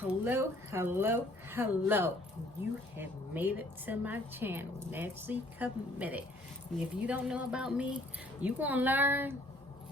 Hello, hello, hello. You have made it to my channel, Naturally Committed. And if you don't know about me, you're going to learn.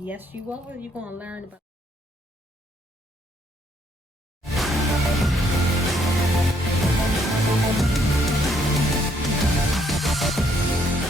Yes, you are. You're going to learn about.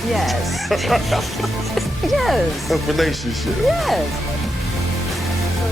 Yes. Yes. A relationship. Yes.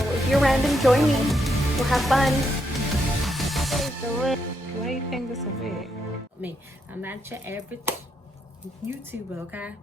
So if you're random, join me. We'll have fun. Why you think this is big? Me, I'm not your average YouTuber, okay?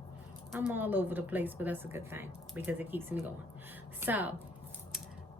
I'm all over the place, but that's a good thing because it keeps me going. So,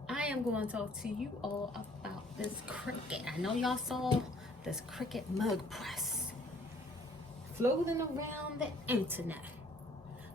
I am going to talk to you all about this Cricut. I know y'all saw this Cricut mug press floating around the internet.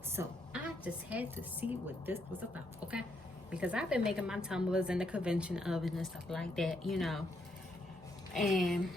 So, I just had to see what this was about, okay? Because I've been making my tumblers in the convention oven and stuff like that, you know. And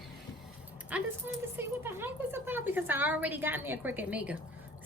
I just wanted to see what the hype was about because I already got me a Cricut maker.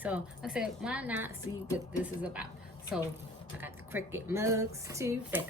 So I said, why not see what this is about? So I got the Cricut mugs too, thick.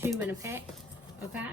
2 in a pack, okay?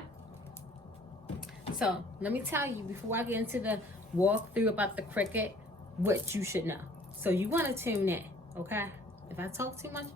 So let me tell you before I get into the walkthrough about the Cricut, what you should know. So you want to tune in, okay? If I talk too much,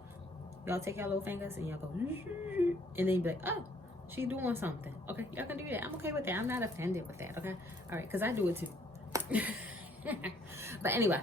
y'all take your little fingers and y'all go, and then you be like, oh, she doing something. Okay, y'all can do that. I'm okay with that. I'm not offended with that, okay? All right, because I do it too. But anyway,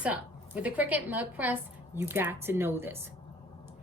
so with the Cricut mug press, you got to know this.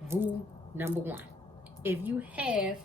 Rule number 1. If you have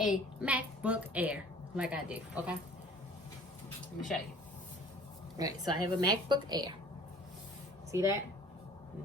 a MacBook Air, like I do, okay? Let me show you. All right, so I have a MacBook Air. See that?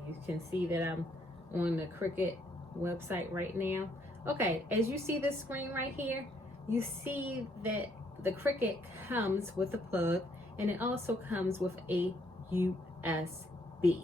You can see that I'm on the Cricut website right now. Okay, as you see this screen right here, you see that the Cricut comes with a plug and it also comes with a USB.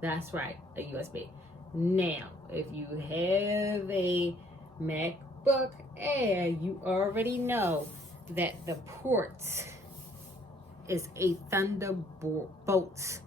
That's right, a USB. Now, if you have a MacBook Air, you already know that the port is a Thunderbolt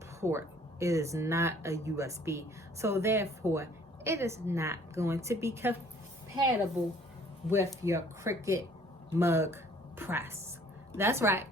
port. It is not a USB. So therefore, it is not going to be compatible with your Cricut mug press. That's right.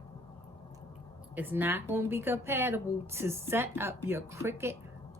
It's not going to be compatible to set up your Cricut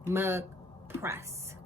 mug press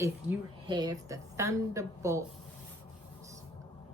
if you have the Thunderbolt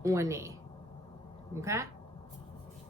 on there. Okay?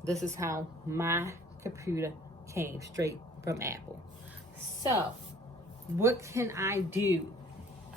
This is how my computer came straight from Apple. So, what can I do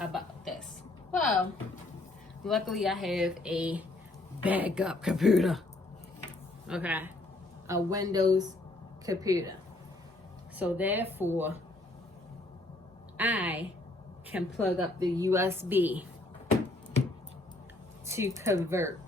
about this? Well, luckily I have a backup computer. Okay, a Windows computer. So therefore, I can plug up the USB to convert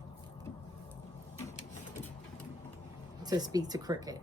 to speak to Cricut,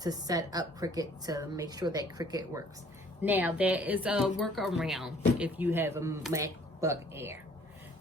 to set up Cricut, to make sure that Cricut works. Now, there is a workaround if you have a MacBook Air.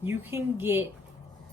You can get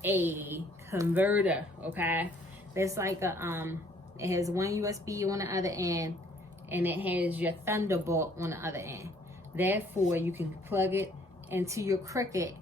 a converter, okay? That's like a, it has one USB on the other end, and it has your Thunderbolt on the other end. Therefore, you can plug it into your Cricut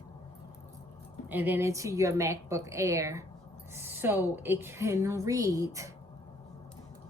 and then into your MacBook Air so it can read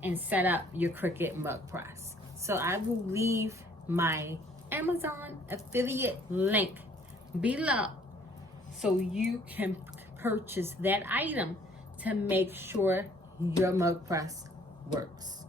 and set up your Cricut mug press. So I will leave my Amazon affiliate link below so you can purchase that item to make sure your mug press works.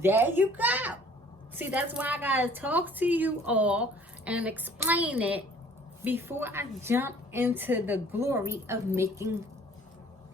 There you go. See, that's why I gotta talk to you all and explain it before I jump into the glory of making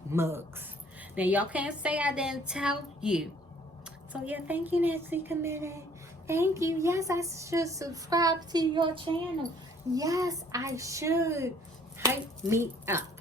mugs. Now, y'all can't say I didn't tell you. So, yeah, thank you, Naturally Committed. Thank you. Yes, I should subscribe to your channel. Yes, I should. Hype me up.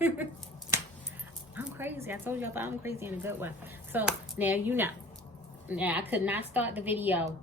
I'm crazy. I told y'all, but I'm crazy in a good way. So, now you know. Now, I could not start the video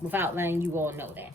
without letting you all know that.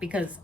Because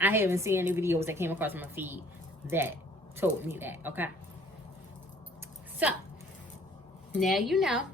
I haven't seen any videos that came across my feed that told me that, okay? So, now you know.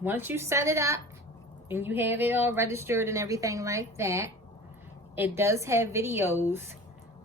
Once you set it up and you have it all registered and everything like that, it does have videos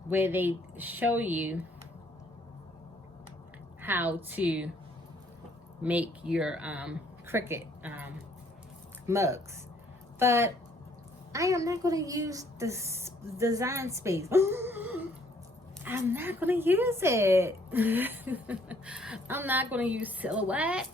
where they show you how to make your Cricut mugs, but I am not going to use this design space. I'm not going to use it. I'm not going to use Silhouette.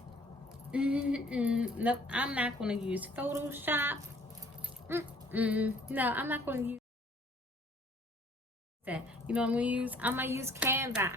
Nope, I'm not going to use Photoshop. No, I'm not going to use that. You know what I'm going to use? I'm going to use Canva.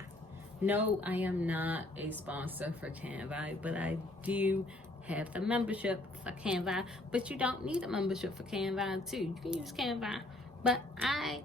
No, I am not a sponsor for Canva, but I do have the membership for Canva. But you don't need a membership for Canva too. You can use Canva, but I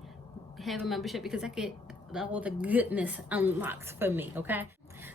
have a membership because I get all the goodness unlocked for me, okay?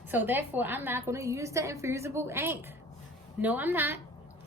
So therefore, I'm not going to use the Infusible ink. No, I'm not.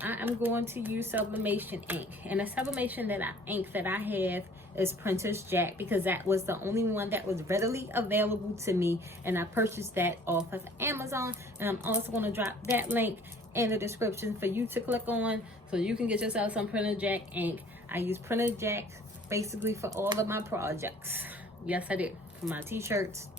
I am going to use Sublimation ink. And the Sublimation ink that I have is Printer's Jack, because that was the only one that was readily available to me, and I purchased that off of Amazon. And I'm also going to drop that link in the description for you to click on so you can get yourself some Printer Jack ink. I use Printer Jack basically for all of my projects. Yes, I do. For my t-shirts,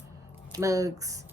mugs,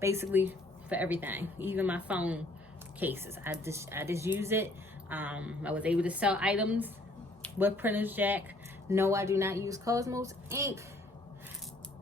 basically for everything, even my phone cases. I just use it. I was able to sell items with Printer's Jack. No, I do not use Cosmos ink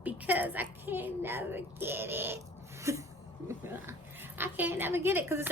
because I can never get it. I can't never get it because it's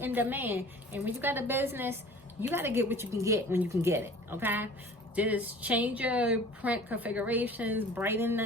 in demand. And when you got a business, you got to get what you can get when you can get it, okay? Just change your print configurations, brighten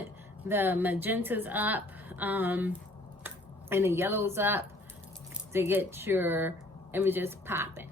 the magentas up, and the yellows up to get your images popping.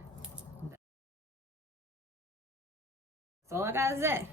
That's all I gotta say.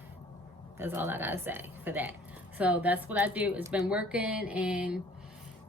That's all I gotta say for that. So that's what I do. It's been working, and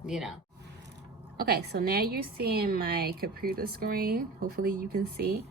you know. Okay, so now you're seeing my computer screen. Hopefully you can see.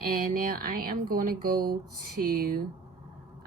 And now I am going to go to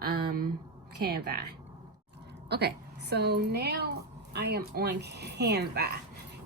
Canva. Okay, so now I am on Canva.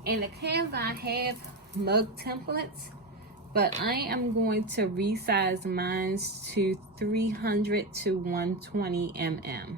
And the Canva have mug templates, but I am going to resize mine to 300 to 120 mm.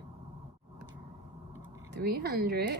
300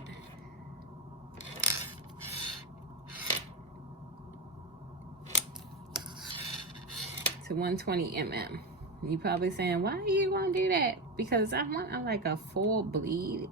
to 120 mm. You probably saying, why are you gonna do that? Because I want like a full bleed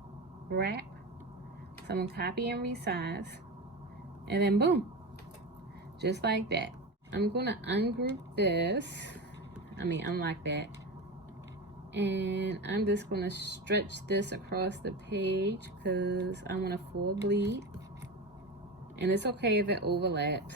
wrap. So I'm gonna copy and resize, and then boom, just like that. I'm gonna ungroup this, unlock that, and I'm just gonna stretch this across the page because I want a full bleed, and it's okay if it overlaps.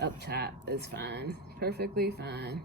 Up top is fine, perfectly fine.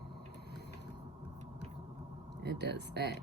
It does that.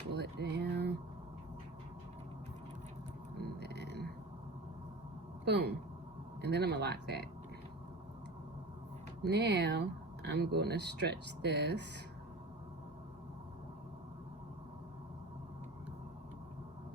Pull it down, and then boom, and then I'm gonna lock that. Now I'm going to stretch this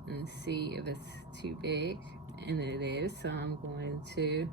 and see if it's too big, and it is, so I'm going to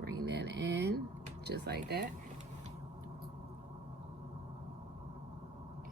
bring that in just like that,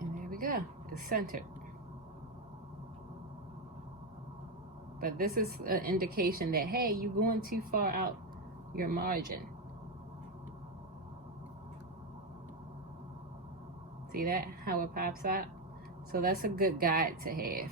and there we go, it's centered. But this is an indication that, hey, you're going too far out your margin. See that, how it pops out? So that's a good guide to have.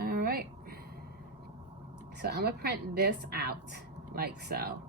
All right, so I'm gonna print this out like so.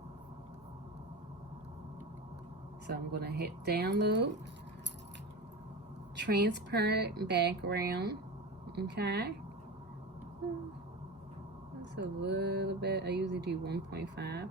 So I'm gonna hit download, transparent background, okay. That's a little bit, I usually do 1.5.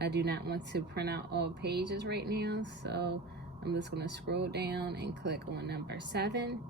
I do not want to print out all pages right now, so I'm just gonna scroll down and click on number 7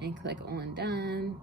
and click on done.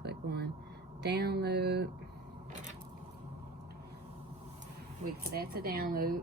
Click on download. Wait for that to download.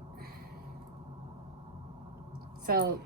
So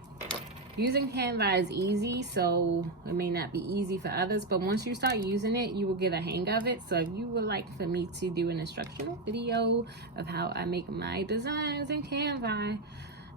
Using Canva is easy, so it may not be easy for others, but once you start using it, you will get a hang of it. So if you would like for me to do an instructional video of how I make my designs in Canva,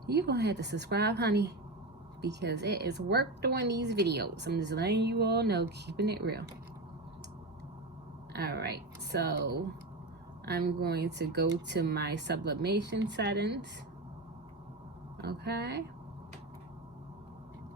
you're gonna have to subscribe, honey, because it is work doing these videos. I'm just letting you all know, keeping it real. All right, so I'm going to go to my sublimation settings. Okay.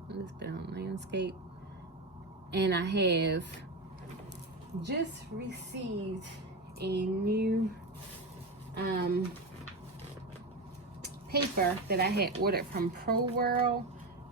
Let's put on landscape. And I have just received a new paper that I had ordered from Pro World,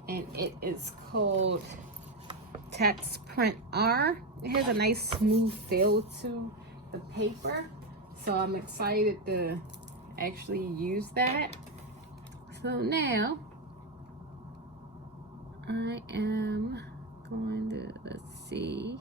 and it is called Text Print R. It has a nice smooth feel to the paper, so I'm excited to actually use that. So now I am going to, let's see,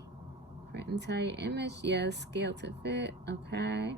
print entire image. Yes, scale to fit. Okay.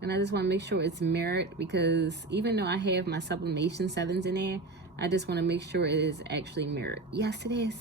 And I just want to make sure it's mirrored, because even though I have my sublimation settings in there, I just want to make sure it is actually mirrored. Yes, it is.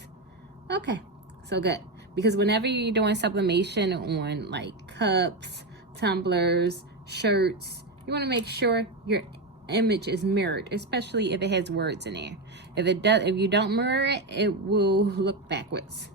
Okay, so good. Because whenever you're doing sublimation on like cups, tumblers, shirts, you want to make sure your image is mirrored, especially if it has words in there. If you don't mirror it, it will look backwards.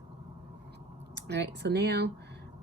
All right, so now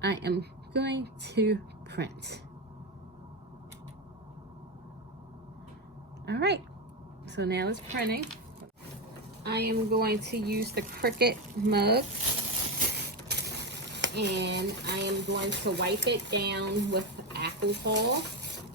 I am going to print. All right, so now it's printing. I am going to use the Cricut mug, and I am going to wipe it down with alcohol.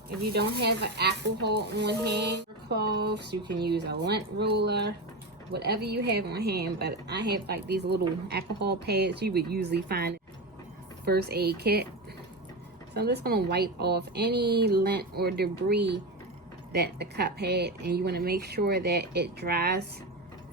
If you don't have an alcohol on hand, cloths, you can use a lint roller, whatever you have on hand. But I have like these little alcohol pads you would usually find in the first aid kit. So I'm just gonna wipe off any lint or debris that the cup had, and you want to make sure that it dries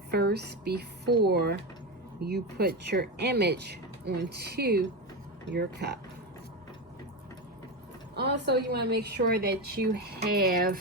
first before you put your image onto your cup. Also, you want to make sure that you have,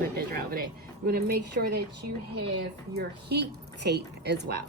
let that dry over there. You want to make sure that you have your heat tape as well.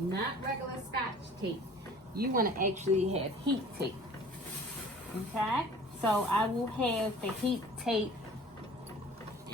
Not regular Scotch tape. You want to actually have heat tape. Okay? So I will have the heat tape,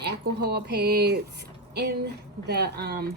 alcohol pads in the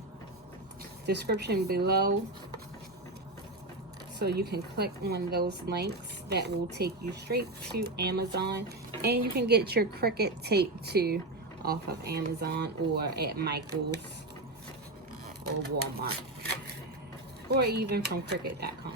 description below. So you can click on those links that will take you straight to Amazon, and you can get your Cricut tape too off of Amazon or at Michael's or Walmart, or even from Cricut.com.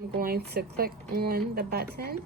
I'm going to click on the button,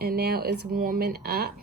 and now it's warming up.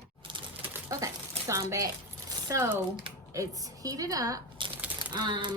Okay, so I'm back. So it's heated up.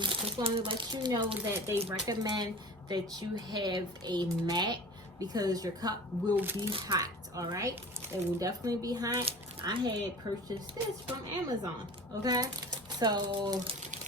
Just wanted to let you know that they recommend that you have a mat, because your cup will be hot. All right, it will definitely be hot. I had purchased this from Amazon. Okay, so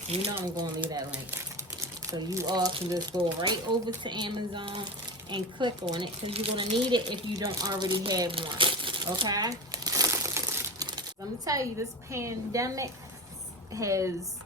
you know I'm gonna leave that link, so you all can just go right over to Amazon and click on it, because you're gonna need it if you don't already have one. Okay, I'm gonna tell you, this pandemic has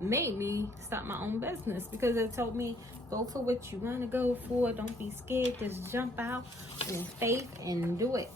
made me start my own business, because it told me, go for what you want to go for. Don't be scared. Just jump out in faith and do it.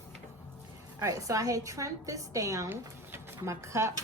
All right, so I had trimmed this down. My cup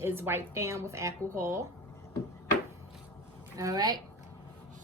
is wiped down with alcohol. All right,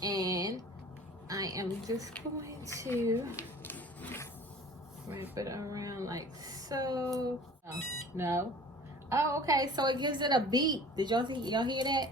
and I am just going to wrap it around like so. No. Oh, okay, so it gives it a beep. Did y'all hear that?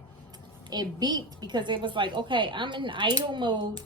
It beeped, because it was like, okay, I'm in idle mode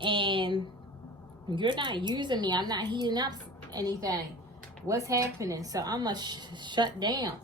and you're not using me. I'm not heating up anything. What's happening? So I'm gonna shut down.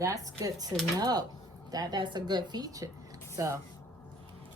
That's good to know. That's a good feature. So,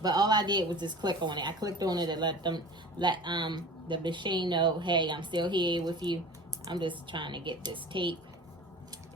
but all I did was just click on it. I clicked on it and let the machine know, hey, I'm still here with you. I'm just trying to get this tape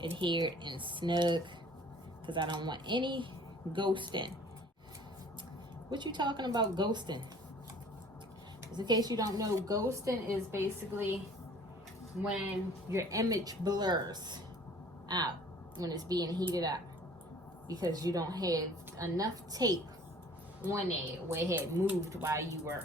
adhered and snug, because I don't want any ghosting. What you talking about, ghosting? Just in case you don't know, ghosting is basically when your image blurs out. when it's being heated up, because you don't have enough tape on there where it had moved while you were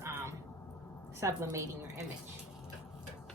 sublimating your image.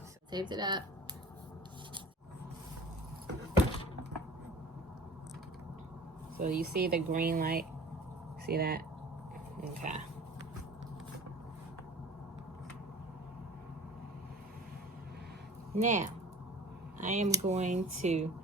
So taped it up. So you see the green light? See that? Okay. Now, I am going to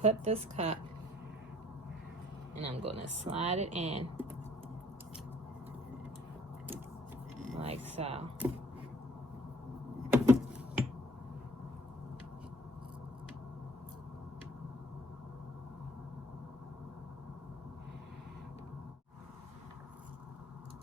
put this cup and I'm going to slide it in like so.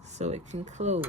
So it can close.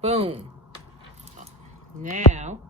Boom. Now,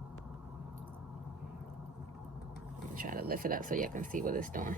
I'm gonna try to lift it up so y'all can see what it's doing.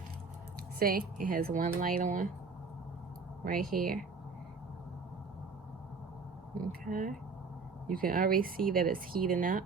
See, it has one light on right here. Okay. You can already see that it's heating up.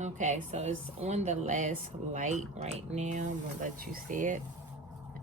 Okay, so it's on the last light right now. I'm gonna let you see it.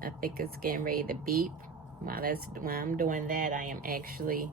I think it's getting ready to beep. While I'm doing that, I am actually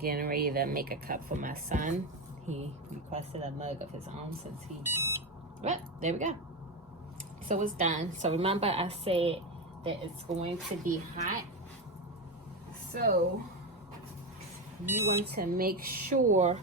getting ready to make a cup for my son. He requested a mug of his own since he, well, there we go. So it's done. So remember I said that it's going to be hot. So you want to make sure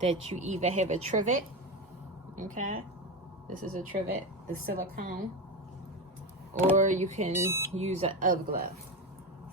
that you either have a trivet, okay? This is a trivet, the silicone, or you can use an UGG glove.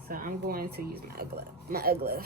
So I'm going to use my UGG glove.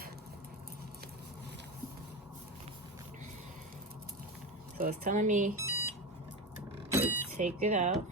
So it's telling me to take it out.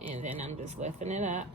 And then I'm just lifting it up.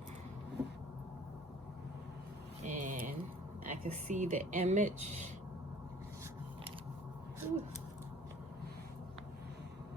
And I can see the image. Ooh.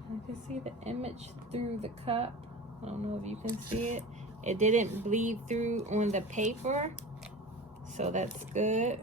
I can see the image through the cup. I don't know if you can see it. It didn't bleed through on the paper, so that's good.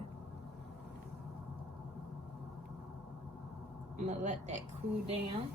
I'm gonna let that cool down.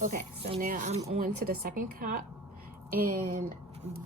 Okay, so now I'm on to the second cup, and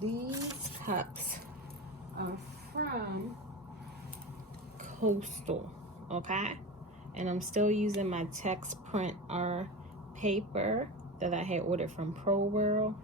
these cups are from Coastal, okay? And I'm still using my text print R paper that I had ordered from Pro World.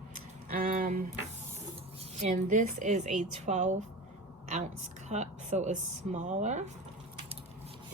And this is a 12-ounce cup, so it's smaller.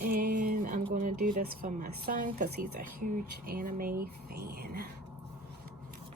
And I'm going to do this for my son because he's a huge anime fan.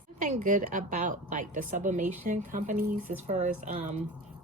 Something good about like the sublimation companies as far as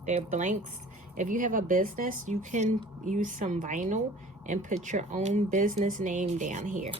their blanks. If you have a business, you can use some vinyl and put your own business name down here.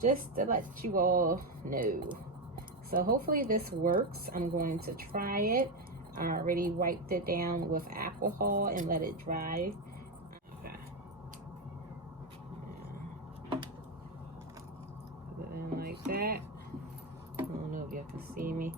Just to let you all know. So hopefully this works. I'm going to try it. I already wiped it down with alcohol and let it dry. Okay. Put it in like that. I don't know if y'all can see me,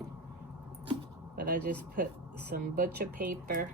but I just put some butcher paper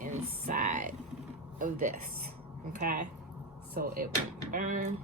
inside of this, okay? So it won't burn.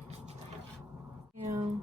Yeah.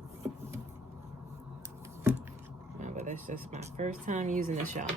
Remember, that's just my first time using this, y'all.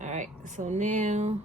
Alright, so now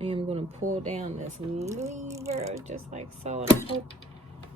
I am going to pull down this lever just like so, and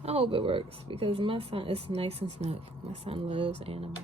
I hope it works because my son is nice and snug. My son loves anime.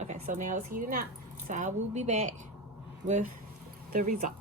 Okay, so now it's heating up, so I will be back with the results.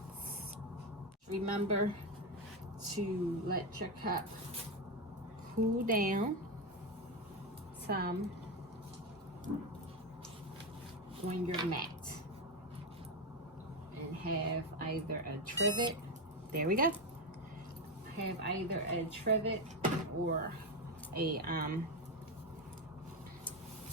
Remember to let your cup cool down some on your mat. Have either a trivet, there we go, have either a trivet or a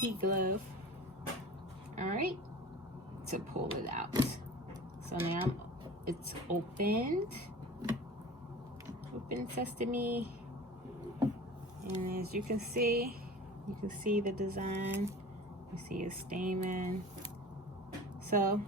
heat glove, all right, to pull it out. So now it's opened, open sesame, and as you can see the design, you see it's steaming. So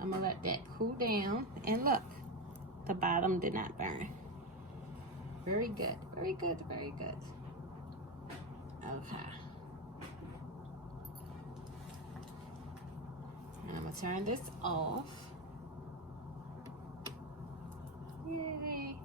I'm gonna let that cool down, and look, the bottom did not burn. Very good, very good, very good. Okay. And I'm gonna turn this off. Yay.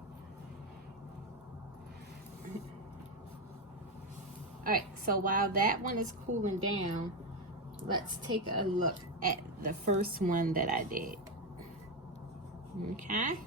Alright, so while that one is cooling down, let's take a look at the first one that I did. Okay.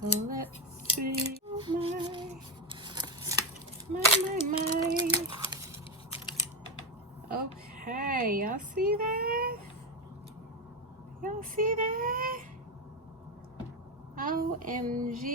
So let's see. Oh my. Okay, y'all see that? Y'all see that? OMG.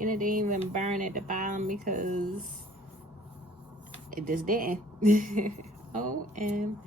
And it didn't even burn at the bottom because it just didn't. OM.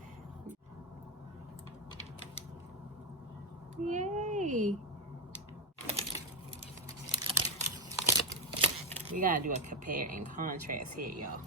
Yay. We gotta do a compare and contrast here, y'all.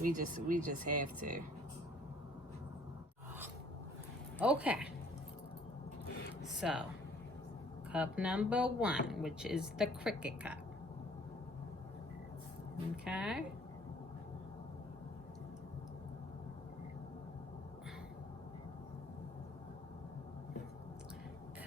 We just have to. Okay. So, cup number 1, which is the Cricut cup. Okay.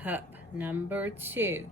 Cup number 2,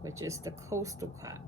which is the Coastal cup.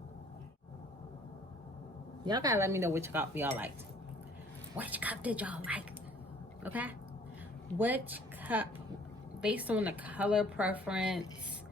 Y'all gotta let me know which cup y'all liked. Which cup did y'all like? Okay? Which cup, based on the color preference,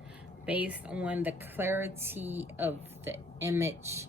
based on the clarity of the image,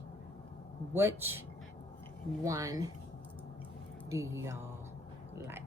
which one do y'all like?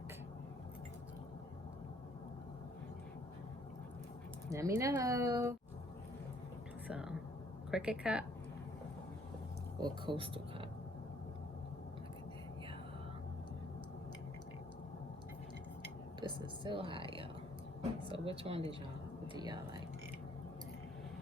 Let me know. So, Cricut cup or Coastal cup? Look at that, y'all. This is still high, y'all. So which one do y'all like?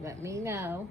Let me know.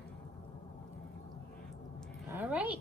All right.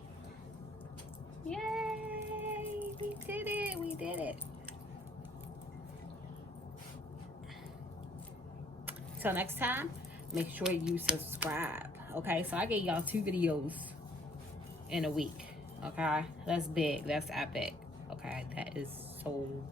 Yay! We did it. We did it. Till next time, make sure you subscribe. Okay, so I gave y'all 2 videos in a week. Okay, that's big. That's epic. Okay, that is so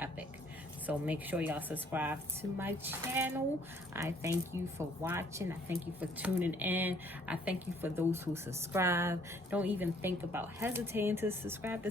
epic. So make sure y'all subscribe to my channel. I thank you for watching. I thank you for tuning in. I thank you for those who subscribe. Don't even think about hesitating to subscribe,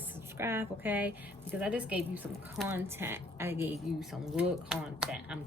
okay? Because I just gave you some content. I gave you some good content. I'm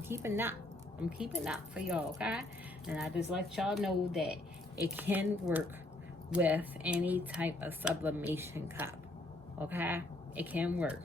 keeping up for y'all, okay? And I just let y'all know that it can work with any type of sublimation cup, okay? It can work.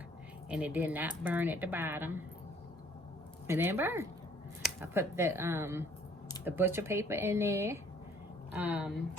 And it did not burn at the bottom. It didn't burn. I put the butcher paper in there. And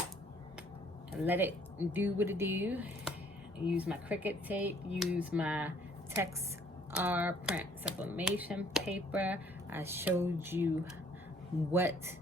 let it do what it do. Use my Cricut tape. Use my Text R print sublimation paper. I showed you what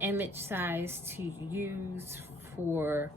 image size to use for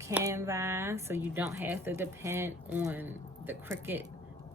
Canva, so you don't have to depend on the Cricut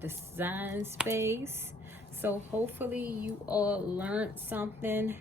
design space. So hopefully you all learned something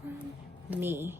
from me.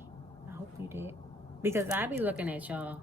I hope you did, because I be looking at y'all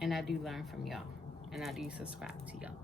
and I do learn from y'all, and I do subscribe to y'all.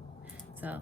So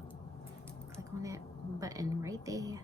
click on that button right there.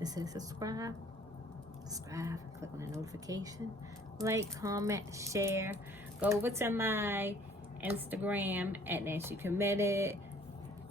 It says subscribe. Click on the notification, like, comment, share. Go over to my Instagram at Nancy Committed,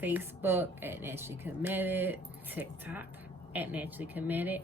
Facebook at Nancy Committed, TikTok at Nancy Committed,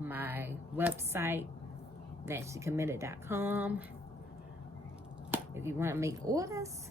my website nancycommitted.com. If you want to make orders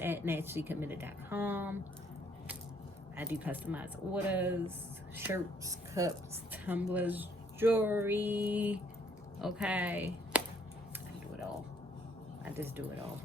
at nancycommitted.com. I do customized orders, shirts, cups, tumblers, jewelry. Okay, I do it all. I just do it all.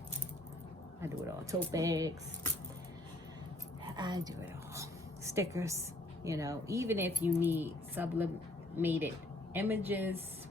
I do it all. Tote bags. I do it all. Stickers. You know, even if you need sublimated images,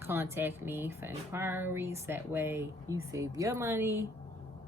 contact me for inquiries. That way you save your money.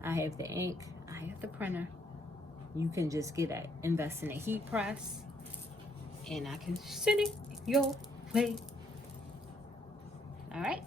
I have the ink. I have the printer. You can just invest in a heat press, and I can send it your way. All right.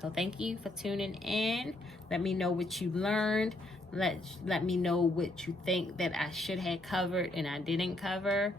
So thank you for tuning in. Let me know what you learned. Let me know what you think that I should have covered and I didn't cover.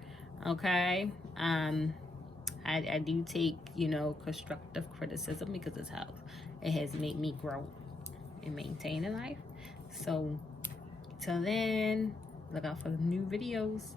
Okay. I do take, you know, constructive criticism because it's how it has made me grow and maintain in life. So till then, look out for the new videos.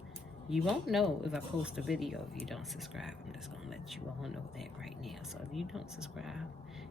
You won't know if I post a video if you don't subscribe. I'm just gonna let you all know that right now. So if you don't subscribe,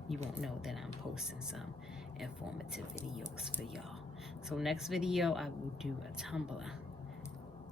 you won't know that I'm posting some informative videos for y'all. So next video, I will do a tumbler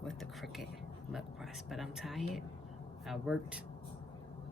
with the Cricut mug press. But I'm tired. I worked.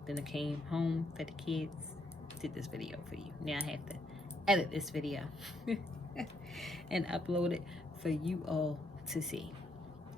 Then I came home, fed the kids, did this video for you. Now I have to edit this video and upload it for you all to see.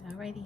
Alrighty.